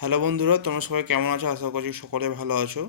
Hello বন্ধুরা, তোমরা সবাই কেমন আছো? আশা করছি সকলে ভালো আছো।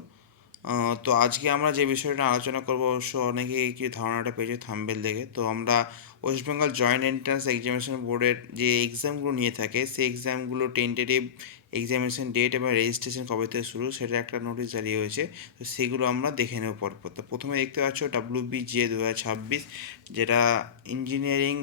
তো আজকে আমরা যে বিষয়টা আলোচনা করবো, অবশ্য অনেকেই কি ধারণাটা পেয়েছে থাম্বনেল দেখে। তো আমরা West Bengal joint entrance examination বোর্ডের যে এক্সামগুলো নিয়ে থাকে, সেই এক্সামগুলো টেন্টেটিভ এক্সামিনেশন ডেট এবং রেজিস্ট্রেশন কবে থেকে শুরু, সেটা একটা নোটিশ জারি হয়েছে। তো সেগুলো আমরা দেখে নেব পরপর। তো প্রথমে দেখতে পাচ্ছ WBGA 2026, যেটা ইঞ্জিনিয়ারিং,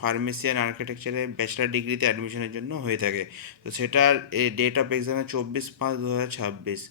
ফার্মেসি অ্যান্ড আর্কিটেকচারে ব্যাচেলার ডিগ্রিতে অ্যাডমিশনের জন্য হয়ে থাকে। তো সেটার ডেট অফ এক্সামে 24/5/2026।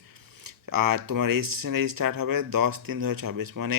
আর তোমার রেজিস্ট্রেশন স্টার্ট হবে 10/3/2026, মানে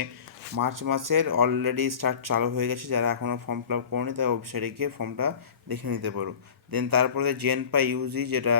মার্চ মাসের অলরেডি স্টার্ট চালু হয়ে গেছে। যারা এখনও ফর্ম ফিল আপ করেনি তারা ওয়েবসাইটে গিয়ে ফর্মটা দেখে নিতে পারো। দেন তারপরে জেএনপা ইউজি, যেটা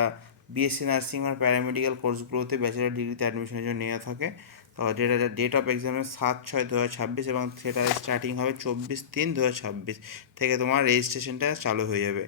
বিএসসি নার্সিং আর প্যারামেডিক্যাল কোর্সগুলোতে ব্যাচেলার ডিগ্রিতে অ্যাডমিশনের জন্য নিয়ে থাকে। তো যেটা ডেট অফ এক্সামে 7/6/2026 এবং সেটা স্টার্টিং হবে 24/3/2026 থেকে তোমার রেজিস্ট্রেশনটা চালু হয়ে যাবে।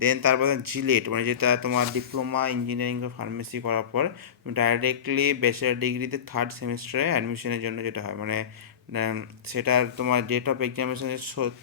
দেন তারপরে জিলেট, মানে যেটা তোমার ডিপ্লোমা ইঞ্জিনিয়ারিং বা ফার্মেসি করার পর ডাইরেক্টলি ব্যাচেলার ডিগ্রিতে থার্ড সেমিস্টারে অ্যাডমিশনের জন্য যেটা হয়, মানে সেটার তোমার ডেট অফ এক্সামিনেশন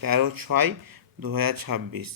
13/6/2026।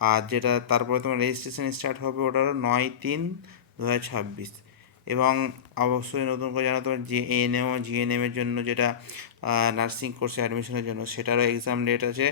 আর যেটা তারপরে তোমার রেজিস্ট্রেশন স্টার্ট হবে ওটারও 9/3/2026। এবং অবশ্যই নতুন করে জানো তোমার যে এএনএম ও জিএনএমের জন্য, যেটা নার্সিং কোর্সে অ্যাডমিশনের জন্য, সেটারও এক্সাম ডেট আছে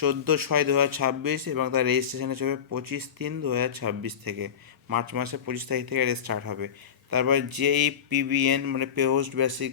14/6/2026 এবং তার রেজিস্ট্রেশন হবে 25/3/2026 থেকে। মার্চ মাসের 25 তারিখ থেকে স্টার্ট হবে। তারপর যেই পিবিএন, মানে পোস্ট বেসিক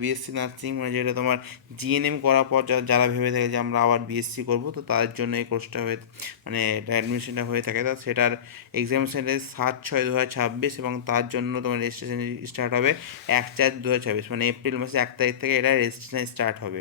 বিএসসি নার্সিং, মানে যেটা তোমার জিএনএম করার পর যারা ভেবে থাকে যে আমরা আবার বিএসসি করবো, তো তাদের জন্য এই কোর্সটা হয়ে, মানে অ্যাডমিশনটা হয়ে থাকে। তো সেটার এক্সামিনেশন 7/6/2026 এবং তার জন্য তোমার রেজিস্ট্রেশন স্টার্ট হবে 1/4/2026, মানে এপ্রিল মাসে 1 তারিখ থেকে এটা রেজিস্ট্রেশন স্টার্ট হবে।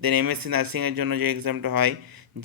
দেন এমএসসি নার্সিংয়ের জন্য যে এক্সামটা হয়,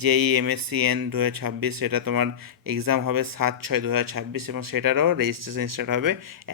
যেই এমএসসি 2026, সেটা তোমার এক্সাম হবে 7/6/2026 এবং সেটারও রেজিস্ট্রেশন স্টার্ট হবে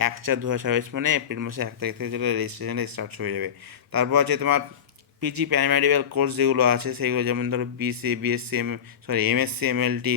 1/4/2026, মানে এপ্রিল মাসে 1 তারিখ থেকে যেটা রেজিস্ট্রেশন স্টার্ট হয়ে যাবে। তারপর আছে তোমার পিজি প্যারামেডিক্যাল কোর্স যেগুলো আছে সেগুলো, যেমন ধরো বিএসসি এমএসসি এমএলটি,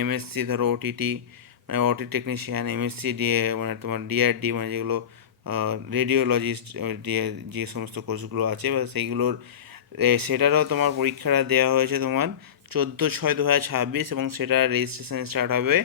এমএসসি ধরো ওটিটি, মানে ওটি টেকনিশিয়ান, এমএসসি ডিএ, মানে তোমার ডিআরডি, মানে যেগুলো রেডিওলজিস্ট, যে সমস্ত কোর্সগুলো আছে বা সেইগুলোর সেটারও তোমার পরীক্ষাটা দেওয়া হয়েছে তোমার 14/6/2026 এবং সেটা রেজিস্ট্রেশন স্টার্ট হবে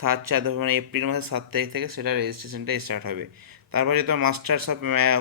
7/4, মানে এপ্রিল মাসের 7 তারিখ থেকে সেটা রেজিস্ট্রেশনটা স্টার্ট হবে। তারপরে যেটা মাস্টার্স অফ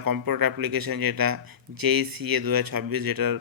কম্পিউটার অ্যাপ্লিকেশন, যেটা JCA 2026, যেটার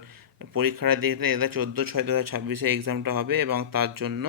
পরীক্ষাটা দেখতে এটা 14/6/2026 এক্সামটা হবে এবং তার জন্য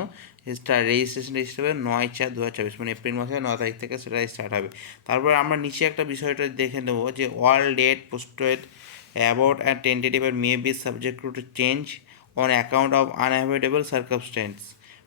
রেজিস্ট্রেশন হিসেবে 9/4/2026, মানে এপ্রিল মাসের 9 তারিখ থেকে সেটা স্টার্ট হবে। তারপর আমরা নিচে একটা বিষয়টা দেখে নেবো যে all date posted about and tentative may be subject to change on account of unavoidable circumstances,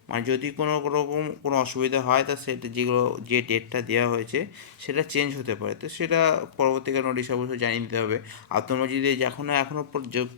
মানে যদি কোনো রকম কোনো অসুবিধা হয় তা সেটা যেগুলো যে ডেটটা দেওয়া হয়েছে সেটা চেঞ্জ হতে পারে। তো সেটা পরবর্তীকালে নোটিশ অবশ্যই জানিয়ে দিতে হবে। আর তোমরা যদি এখনও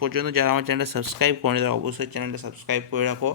পর্যন্ত যারা আমার চ্যানেলটা সাবস্ক্রাইব করেনি, তারা অবশ্যই চ্যানেলটা সাবস্ক্রাইব করে রাখো।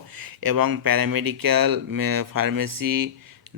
এবং paramedical, pharmacy,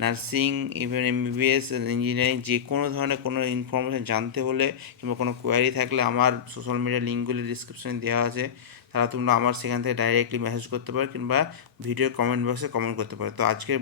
nursing, even MBBS, engineering, যে কোনো ধরনের কোনো ইনফরমেশান জানতে হলে কিংবা কোনো কোয়ারি থাকলে আমার সোশ্যাল মিডিয়া লিঙ্কগুলি ডিসক্রিপশনে দেওয়া আছে, তারা তোমরা আমার সেখান থেকে ডাইরেক্টলি মেসেজ করতে পারো কিংবা ভিডিওর কমেন্ট বক্সে কমেন্ট করতে পারো। তো আজকের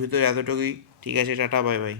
ভিডিও এতটুকুই। ঠিক আছে, টাটা, বাই বাই।